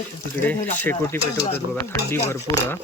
इकडे शेकोटी पेटवतात बघा, थंडी भरपूर हा.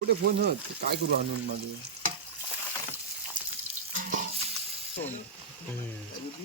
कुठे फोन होत काय करू आणून माझं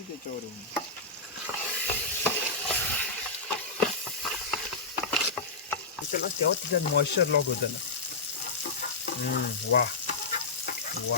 त्याच्यावरून तेव्हा तिच्यात मॉइश्चर लॉक होतं ना. वा वा वा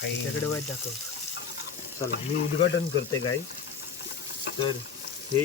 त्याच्याकडे वाईट दाखव. चला मी उद्घाटन करते गाईस. तर हे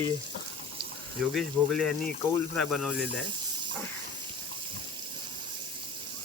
योगेश भोगले यांनी कौल फ्राय बनवलेलं आहे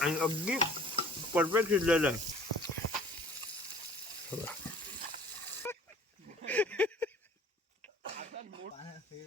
आणि अगदी परफेक्ट शिजलेलं आहे.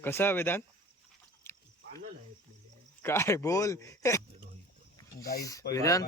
कसा वेदांत काय बोल वेदांत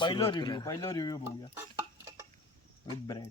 पहिला रिव्ह्यू बघूया विथ ब्रेड.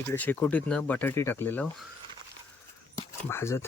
इकडे शेकोटीत ना बटाटी टाकलेला भाजत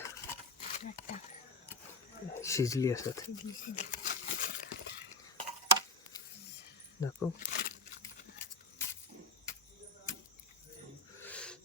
शिजली असत. दाखव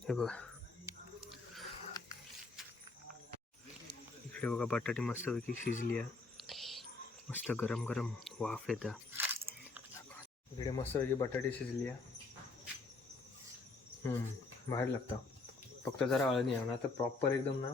हे बघा, इकडे बघा बटाटी मस्तपैकी शिजली आहे. मस्त गरम गरम वाफ येतं. इकडे मस्तपैकी बटाटी शिजली आहे. बाहेर लागतं फक्त जरा अळणी आहे ना, तर प्रॉपर एकदम ना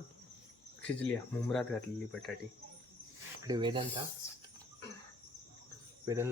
शिजली आहे. मुंबरात घातलेली बटाटी. इकडे वेदांतला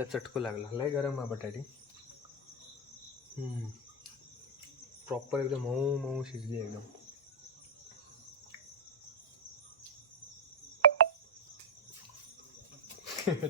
चटको लागला. लय गरम आहे बटाटी. प्रॉपर एकदम मऊ मऊ शिजली एकदम.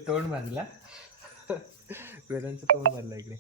तोंड भाजला वेदांचं तोंड भाजला इकडे.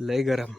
लय गरम.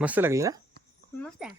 मस्त लागली ना. मस्त आहे.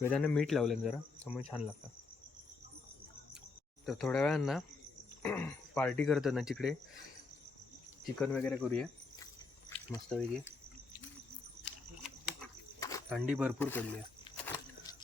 वेदाने मीठ लावलं जरा, त्यामुळे छान लागतं. तर थोड्या वेळांना पार्टी करतात ना तिकडे, चिकन वगैरे करूया मस्तपैकी. थंडी भरपूर पडली आहे.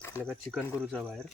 आपल्याला चिकन करूचा बाहेर.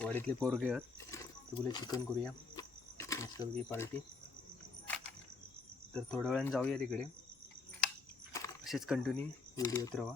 वाडीतले पोरगे आहेत, तुला चिकन करूया मस्तपैकी पार्टी. तर थोड्या वेळानं जाऊया तिकडे. असेच कंटिन्यू व्हिडिओत राहा.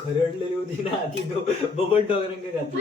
खरडलेली होती ना ती बबन डोंगरंग घातली.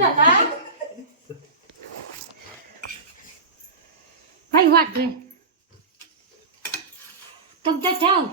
काही वाटतंय तुमच्या ठेव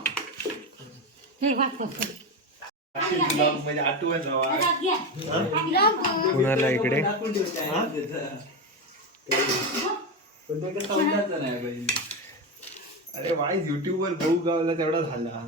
हे वाट करतो. म्हणजे आठवण कुणाला इकडे अरे वाईज युट्यूब वर भाऊ गावला तेवढा झाला.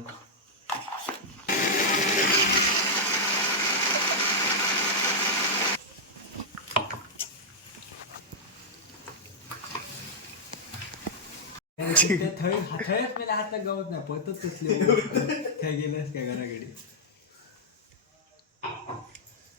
हात गावत नाही पतच तसले गेलंस काय घराकडे.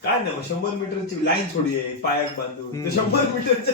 काय ना 100 मीटरची लाईन थोडी आहे पायात बांधून. 100 मीटरच्या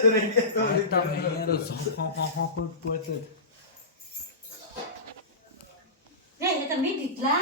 मी घेतला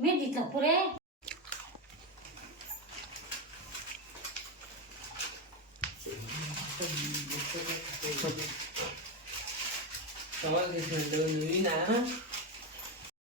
मी घेतला पुरे.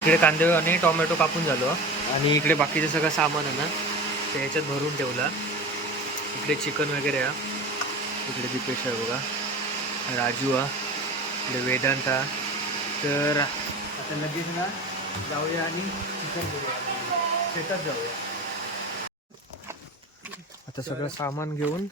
इकडे कांदे आणि टोमॅटो कापून झालो आणि इकडे बाकीचं सगळं सामान आहे ना ते ह्याच्यात भरून ठेवला. इकडे चिकन वगैरे आहे. इकडे दीपेश आहे बघा, राजू आहे, इकडे वेदांत आहे. तर आता लगेच ना जाऊया आणि चिकन घेऊया, शेतात जाऊया. आता सगळं सामान घेऊन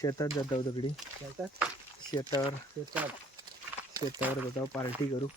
शेतात जातो. दगडी शेतावर जातो, पार्टी करू.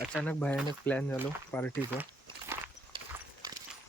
अचानक भयानक प्लॅन झालो पार्टीचा.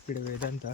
इकडे वेदांत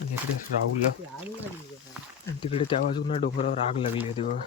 आणि इकडे राहुल आणि तिकडे त्या बाजूला डोंगरावर आग लागली आहे तेव्हा.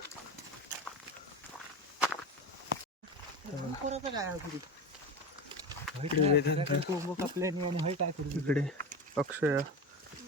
इकडे वेदांत, इकडे अक्षय,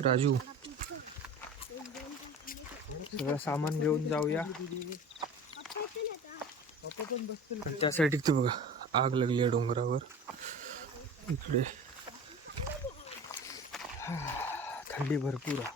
राजू सगळं सामान घेऊन जाऊया. आणि त्या साईड तू बघा आग लागली आहे डोंगरावर. इकडे थंडी भरपूर आहे.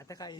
आता काय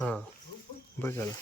हां बस झालं.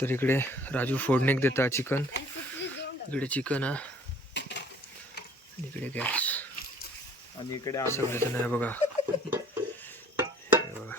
तर इकडे राजू फोडणीक देता चिकन. इकडे चिकन हा, इकडे गॅस आणि इकडे सगळेजण आहे बघा. हे बघा.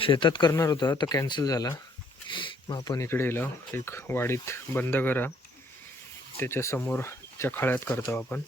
शेतात करणार होता तर कॅन्सल झाला. मग आपण इकडे येलो. एक वाडीत बंद करा त्याच्या समोरच्या खळ्यात करतो आपण.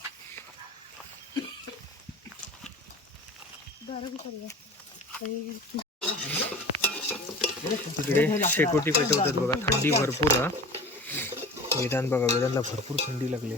इकडे शेकोटी पेटवतात बघा. थंडी भरपूर हा. वेदांत बघा, वेदांतला भरपूर थंडी लागली.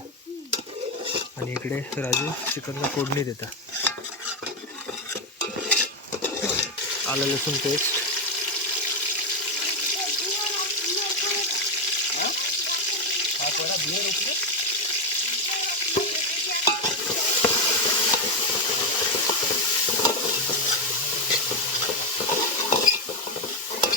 आणि इकडे राजू चिकनला फोडणी देता. आलं लसूण पेस्ट.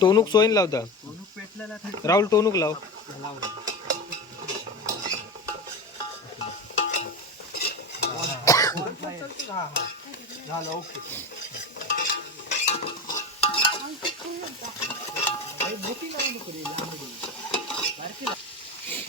टोनूक सोयन लावता. राहुल टोनूक लाव.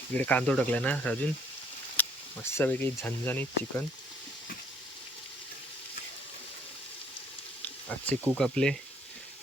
इकडे कांदो टाकला ना राजून. मस्तपैकी झणझणीत चिकन. आजचे कुक आपले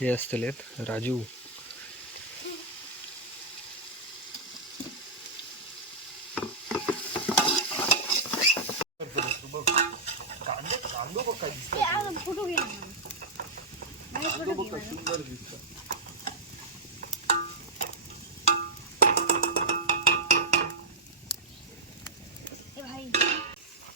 हे असतलेत राजू.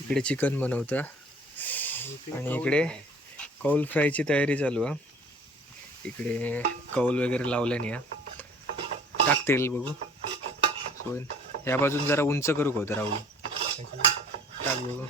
इकडे चिकन बनवता आणि इकडे कौल फ्रायची तयारी चालू आहे. इकडे कौल वगैरे लावल्याने टाकतील बघू. सोय ह्या बाजून जरा उंच करू होतं राहुल. टाक बघू.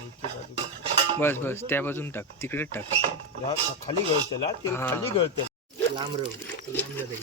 बस बस त्या बाजून टाक. तिकडे टाक. खाली गळतेला खाली गळते. लांब राहू. लांब जाते.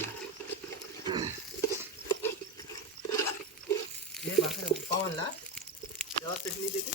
पावाला चटणी देते.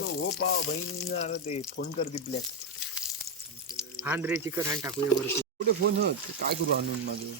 हो पाव बहीण ते फोन कर दिपल्या. हान रे चिकन हान टाकूया वरती. कुठे फोन होत काय करू आणून माझं.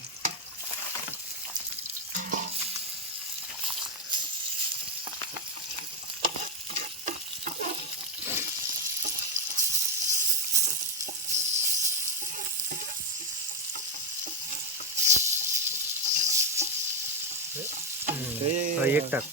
एक टाक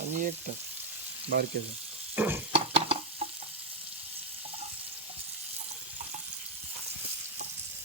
आणि एक टाक बारक्याचं.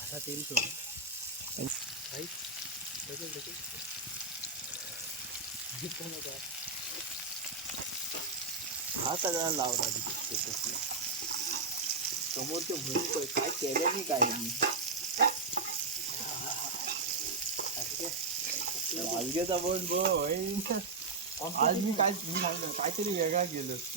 आता तेल सोड. हा सगळा लावला समोरच्या भरून काय केलं नाही काय मी. राजग्याचा पण बहीण आज मी काय मी सांगतो काहीतरी वेगळा गेलं.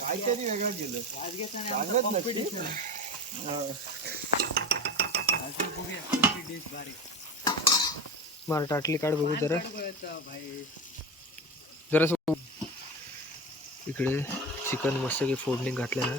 काहीतरी वेगळा गेलं सांगत नक्की. मार टाटली काढ बघू जरा. जरा इकडे चिकन मस्त की फोडणी घातलं ना.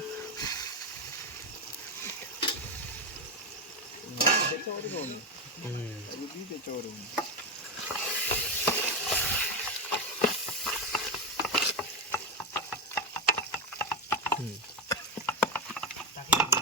त्याच्यावर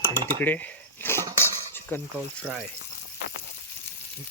आणि तिकडे चिकन कौल फ्राय.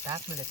टाक मला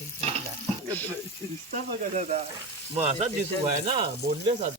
मग असाच दिसू आहे ना बोललेच आता.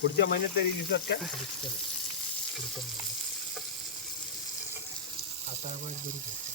पुढच्या महिन्यात तरी दिसत का. आता आवाज बरोबर.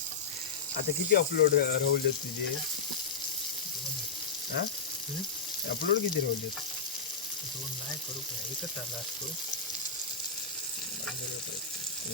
आता किती अपलोड राहले तुझे? हा अपलोड किती राहले? 2 नाही करू काय, एकच आला असतो.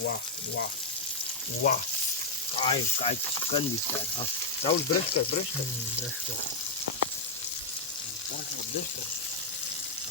वा वा वा, काय काय चिकन दिसतंय. हा राहुल ब्रश कर ब्रश कर ब्रश कर. ब्रश कर.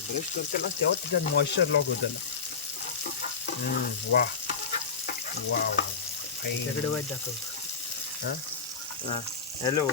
ब्रश करते ना तेव्हा त्याच्यात मॉइश्चर लॉक होतं ना. वा वा वा, त्याच्याकडे वाईट दाखव. हॅलो.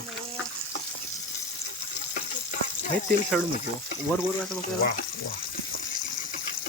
हे तेल सोडून नको, वर वर असं बघ. वा वा,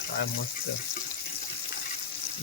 काय मस्त.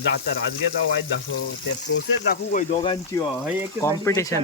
जाता राजगेचा वाईट दाखव, ते प्रोसेस दाखवू काय दोघांची. Competition.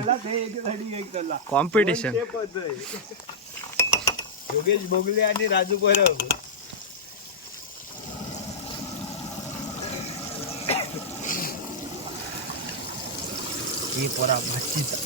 Competition. योगेश भोगले आणि राजू परब. ही पोरा भाचीचा.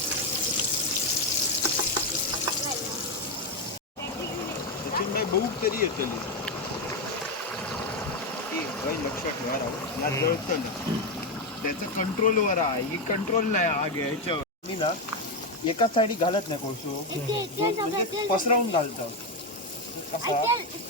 त्याच्यामुळे बहुत तरी येते लक्षात ठेवा राहू. त्याचं कंट्रोलवर आहे, ही कंट्रोल नाही आगे ह्याच्यावर. मी ना एकाच साईडी घालत नाही कोळसो, म्हणजे पसरवून घालतो.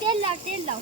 तेल लाव.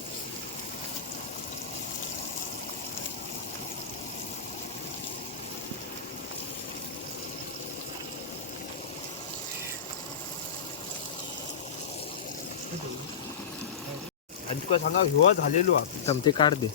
आणि तुका सांगा ह्यो झालेलो आपण. ते काढ दे.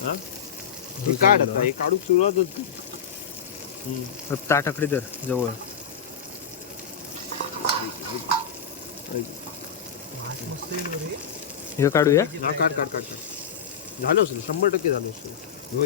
हा हे काढ आता, हे काढूक सुरुवात होती. ताटाकडे धर जवळ. हे काढूया. हा काढ काढ काढ काढ. झालं असेल 100% झालं असेल.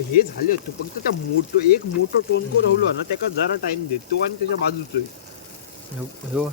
हे झाले तू फक्त त्या एक मोठं टोनको राहिलो ना, त्याका जरा टाइम दे. तो आणि त्याच्या बाजूच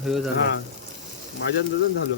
हे झाला. माझ्या अंदाजान झालं.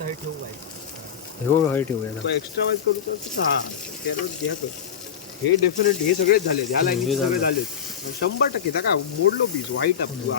हे ठेवू हे ठेवूया. एक्स्ट्रा वाईज करू तर हा कॅरट घ्या कर. हे डेफिनेटली हे सगळेच झाले, ह्या लाईन सगळे झाले 100%. त्या का मोडलो पीस व्हाईट आतमधून.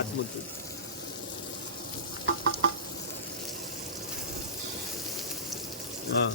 हा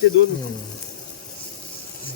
हे दोन.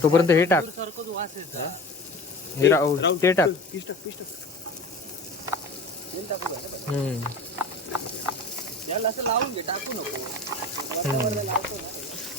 तोपर्यंत हे टाक. हे राहू ते टाक. पीस टाक पीस टाक. लावून घे, टाकू नको.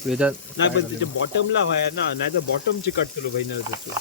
वेदांत नाही पण त्याच्या बॉटमला व्हाय ना, नाही तर बॉटम चिकट केलो बहिणी त्याचं.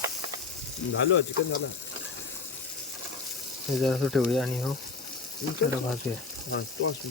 झालं चिकन झालं. हे जरा ठेवूया आणि हो जरा भाजूया. हा तो असतो.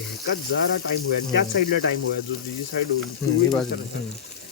एकाच जरा टाइम होया, त्याच साईडला टाइम होया, जो जी साईड होईल.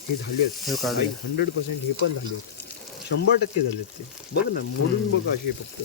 हे झालेत 100%. हे पण झालेत 100% झालेत ते. बघ ना मोडून बघ असे फक्त.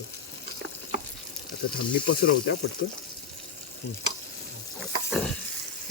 आता थांबणी पसरवत्या पटकन.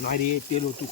नाही रे तेल होतो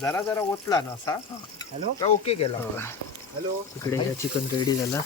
जरा जरा ओतला ना असा. हॅलो का ओके केला. हॅलो इकडे चिकन रेडी झाला.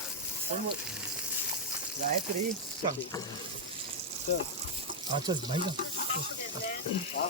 गायत्री चल हा चल भाई का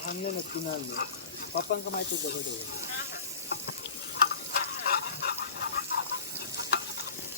नक्की ना पप्पांका माहिती होतं.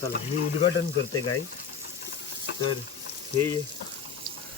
चला मी उद्घाटन करते गाई. तर हे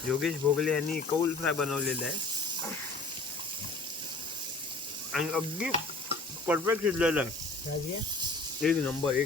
योगेश भोगले यांनी कौल फ्राय बनवलेलं आहे आणि अगदी परफेक्ट शिजलेलं आहे. एक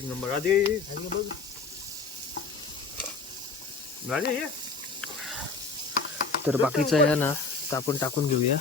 नंबर. आधी बघ राजे ये. तर बाकीचं आहे ना तर आपण टाकून घेऊया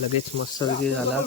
लगेच. मस्त वगैरे झाला.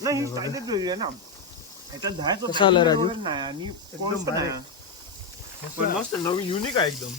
नाही काय ते ना कसा आला राजू. आणि पण मस्त नवीन युनिक आहे एकदम.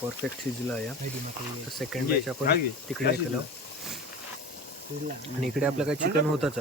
परफेक्ट शिजला या. सेकंड बॅच आपण तिकडे केलं आणि इकडे आपलं काही चिकन होतच.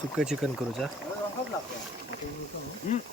सुक्क चिकन करूचा.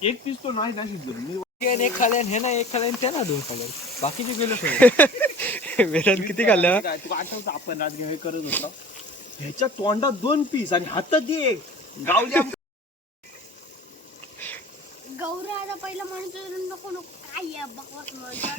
एक पीस तो नाही ना शिजलो. एक खाल्यान हे ना, एक खाल्यान ते ना, 2 खाल्यान बाकीचे गेलो. वेरान किती खाल्लं. तू आठवतं आपण आज हे करत होतो. ह्याच्या तोंडात 2 पीस आणि हातात 1. गावल्या गौरा पहिलं म्हणतो नको नको काय बकवास म्हणतात.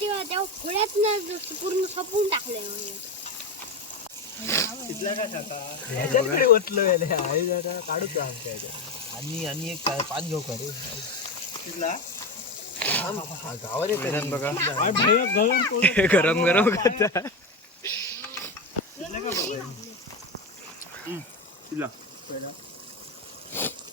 तेव्हा खोड्यात पूर्ण सपून टाकले. ह्याच्याकडे ओतलं आई जरा काढूच आमच्या आणि आणि एक पाच घेऊ करू गावात वेदांत बघा गरम गरम खाता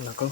नको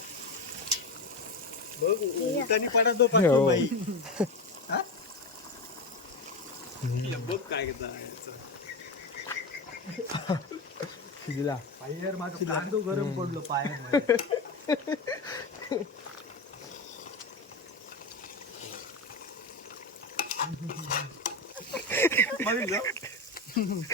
पडतो हो. बघ काय पायर माझं कांदो गरम पडलो पायर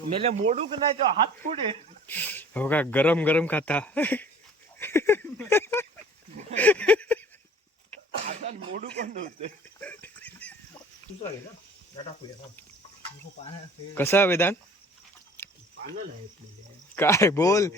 मेले मोडूक नाही तो हात पुढे हो का गरम गरम खाता हातात मोडू पण नव्हते कसा वेदांत पानं नाही काय बोल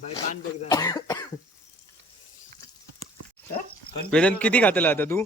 बाई पान बघ वेदांत किती खातला आता तू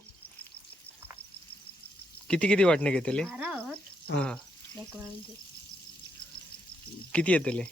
किती किती वाटणे घेतले हा किती येतले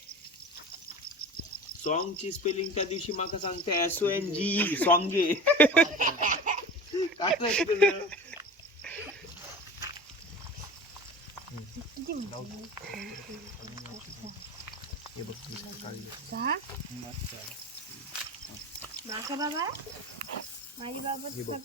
सॉंगची स्पेलिंग त्या दिवशी माका सांगते SONG सॉंग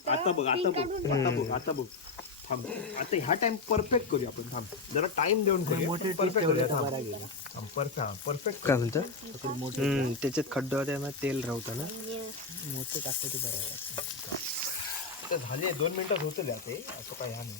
आता बघ आता बघ थांब आता ह्या टाइम परफेक्ट करूया आपण थांब जरा टाइम देऊन परफेक्ट काय म्हणतं त्याच्यात खड्डा त्यामुळे तेल राहतं ना मोठे टाकते ते बरोबर झाले 2 मिनिटात होतं ते असं काय ह्या नाही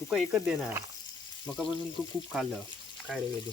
तुका एकच देणार मकापासून तू खूप खाल्लं काय रे वेदू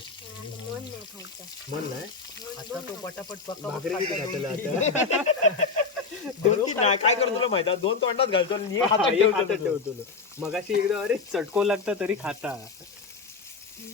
मन नाही आता तो पटापट भाकरी किती खातला आता 2-3 काय करतो तुला माहिती 2 तोंडात घालतो आणि एक हातात ठेवतो मगाशी एकदा अरे चटको लागता तरी खाता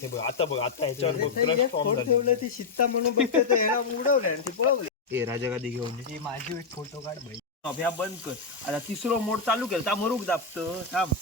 हे बघ आता ह्याच्यावर बघ क्रश फॉर्म झाली ठेवलं ते शित्ता म्हणून बघते तर ह्याला उडवलं आणि ते पळवलं ए राजा गादी घेऊन हे माझी एक फोटो काढ भाई ह्या बंद कर आता तिसरं मोड चालू केलं ता मरूक दाबतं थांब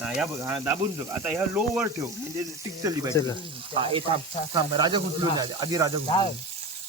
हा या बघ हा दाबून ठेव आता ह्या लो वर ठेव म्हणजे टिक चालली पाहिजे हा ए थांब थांब राजा घुसलून आधी राजा घुसलून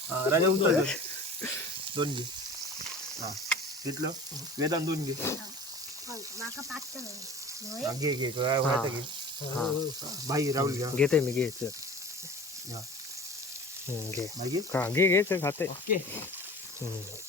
हा राजा उचल 2 घे हा घेतलं वेदांत 2 घे घे काय व्हायचं घे भाई राहुल घ्या घेते मी घे चल घे भाई का घे चल खाते ओके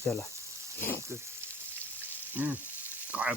चला काय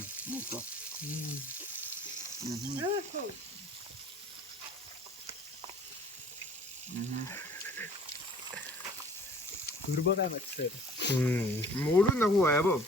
दुर्ब काय वाटतं मोडून नको आहे बघ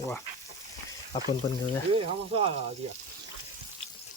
वा आपण पण घेऊया हा मसा आधी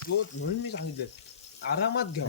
म्हणून मी सांगितलं आरामात घ्या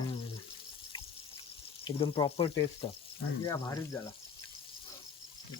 एकदम प्रॉपर टेस्ट भारीच झाला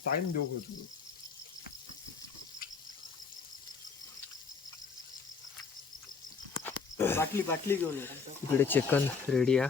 टाइम देऊ होतो बाटली घेऊन ये. इकडे चिकन रेडी आहे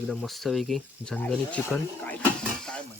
एकदम मस्तपैकी झणझणीत चिकन काय माहिती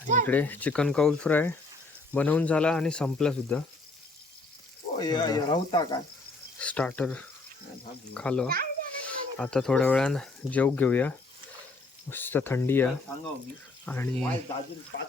आणि इकडे चिकन काउल फ्राय बनवून झाला आणि संपला सुद्धा राहता काय स्टार्टर खालो आता थोड्या वेळानं जेव घेऊया मस्त थंडी आहे सांगा मी आणि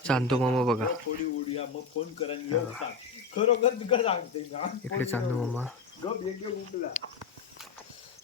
चांदो मामा बघा थोडी उडूया मग फोन करा आणि येऊ सांग खरोखर तुका सांगते ना इकडे चांदो मामा गप एक उठला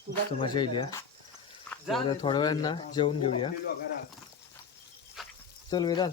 मस्त मजा येईल या आता थोड्या वेळांना जेवून घेऊया चल वेदांत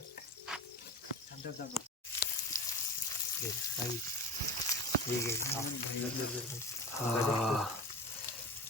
हा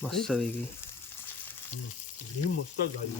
मस्त वेगळी ही मस्त झाली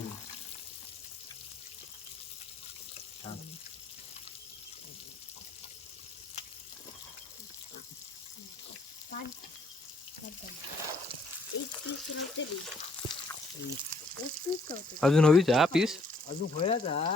अजून हवीच हा पीस अजून होयाचा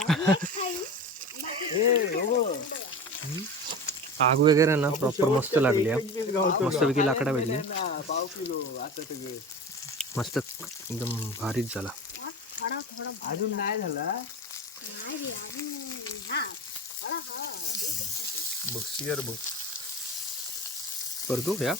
आग वगैरे ना प्रॉपर मस्त लागली मस्तपैकी लाकडा भेटली पाव किलो असं सगळं मस्त एकदम भारीच झाला अजून नाही झाला नाही रे, अजून हा मला बघ शिअर बघ करतो या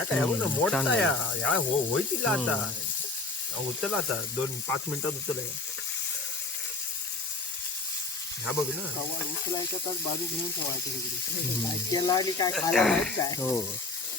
आता या बघ ना, मोठा छान या होईल आता उचला आता 2-5 मिनिटात उचला ह्या बघ ना उचलायचं तर बाजू घेऊन ठेवायचं तिकडे काय केला आणि काय खायला माहित काय हो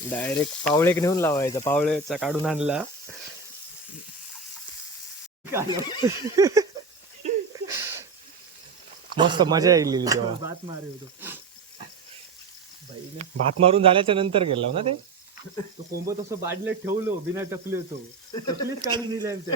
डायरेक्ट पावळेक नेऊन लावायचा पावळेचा काढून आणला मस्त मजा येईल तेव्हा भात मारे होतो भात मारून झाल्याच्या नंतर गेला ना ते तो कोंब तसं बाडले ठेवलो बिना टकले तो टकलीच काढून दिले आमच्या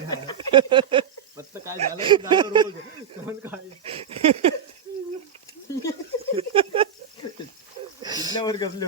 फक्त काय झालं तर झालं रोज पण काय शिजल्यावर कसले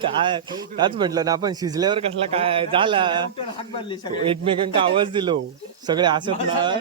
काय त्याच म्हटलं ना आपण शिजल्यावर कसला काय झाला हात मारले सगळे एकमेकांका आवाज दिलो सगळे असत ना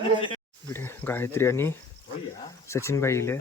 इकडे गायत्री आणि सचिन भाई इले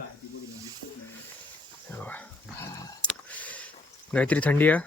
गायत्री थंडी आहे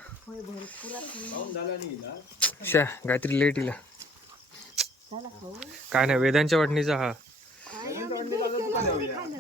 शा गायत्री लेट इला काय नाही वेदांच्या वाटणीचा हा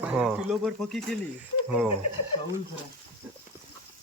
हो किलोभर फकी केली हो पाऊल खरा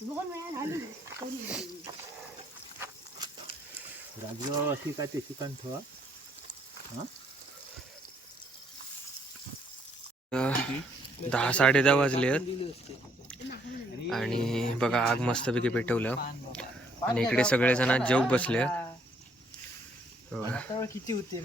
2 वेळा झाली राजगाव अशी काय ते शिकण ठेवा 10-10:30 वाजले आणि बघा आग मस्तपैकी पेटवलं आणि इकडे सगळेजण जेव बसले किती होते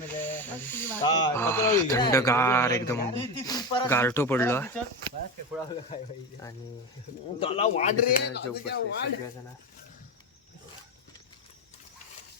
थंडगार एकदम गारठो पडलं आणि जेव बसले सगळेजण.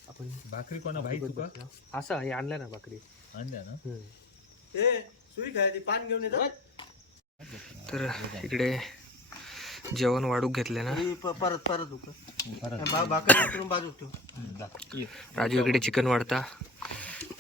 आपण भाकरी कोणा भाई तुका असं हे आणलं ना भाकरी आणल्या ना हम्म. सुई खायची पान घेऊन येतो तर इकडे जेवण वाढूक घेतले ना परत भाकरी उतरून बाजू ठेव राजू इकडे चिकन वाढता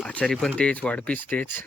आचारी पण तेच वाढपीस तेच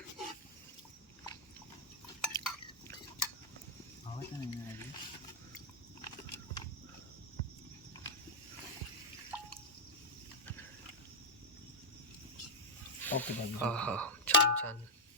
हा हा छान छान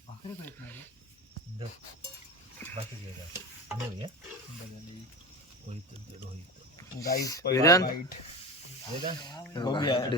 भाकरी खायत नाही वेदांत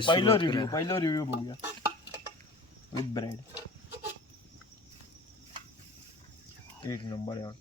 पहिला रिव्ह्यू बघूया विथ ब्रेड एक नंबर यार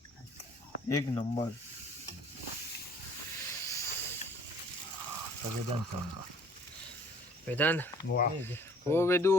एक नंबर वेदांत वा हो वेदू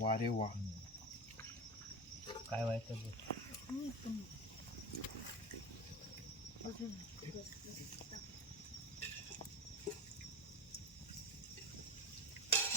वा रे वा काय व्हायचं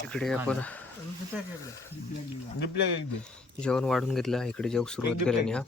इकडे आपण एकदा जेवण वाढून घेतलं इकडे जेवण सुरुवात केल्याने हा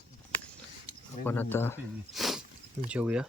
आपण आता जेवूया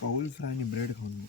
पाऊल फ्राय आणि ब्रेड खाऊन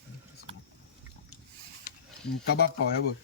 कबाब पाव आहे बघ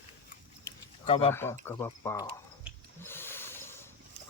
कबाब पाव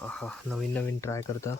आहा नवीन नवीन ट्राय करता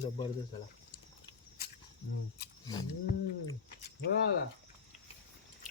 जबरदस्त झाला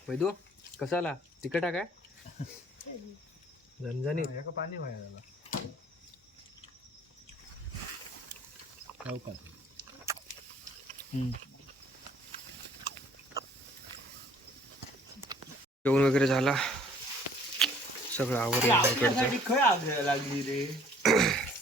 वैदू कसा आला तिखट आहे काय झणझणीत पाणी व्हायला खाऊ का जेवण वगैरे झाला सगळं आवडलं इकडचं खय आग लागली रे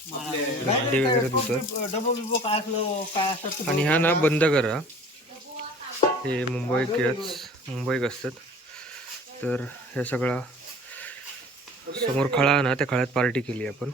भांडी वगैरे धुतं डबो बिबो काय असलं काय असतं आणि हा ना बंद करा हे मुंबईक असतात तर हे सगळं समोर खळा ना त्या खळ्यात पार्टी केली आपण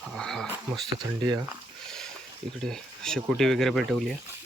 हा हा मस्त थंडी आहे इकडे शेकोटी वगैरे पेटवली आहे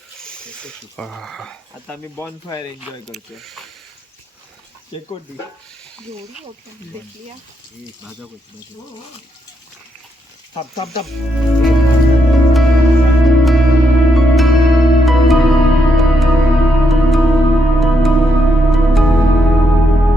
आता आम्ही बॉन फायर एन्जॉय करतोय शेकोटी घेतली थाप